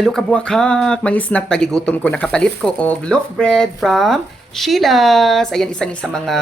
Hello kabuakak, mga snack tagigutom ko, nakapalit ko og loaf bread from Sheila's. Ayan, isa ni sa mga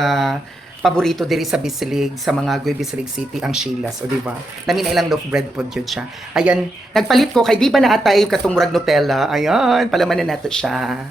paborito diri sa Bisilig, sa mga Guy Bisilig City ang Sheila's, o di ba? Namin na ilang loaf bread po jud siya. Ayan, nagpalit ko kay di ba na atay katong murag Nutella. Ayan, palaman na nato siya.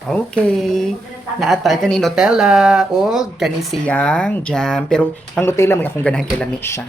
Okay. Naatay kani Nutella o kani siyang jam, pero ang Nutella mo akong ganahan kay lami siya.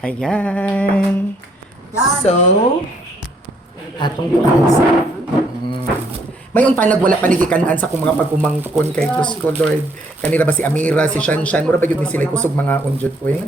Ayan. So, atong bukas. May untanag wala panigikanaan sa kung mga pagumangkon kay Diyos ko Lord. Kanira ba si Amira, si Shanshan, mura ba yun sila kusog mga unjud ko eh.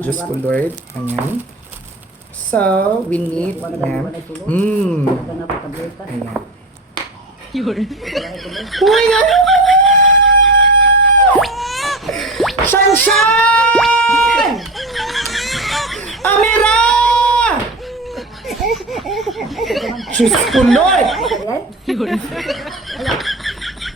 Diyos ko Lord. Ayan. So, we need na. Ayan. Uy, nga! Shanshan! Amira! Diyos ko Lord!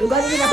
Lugar nila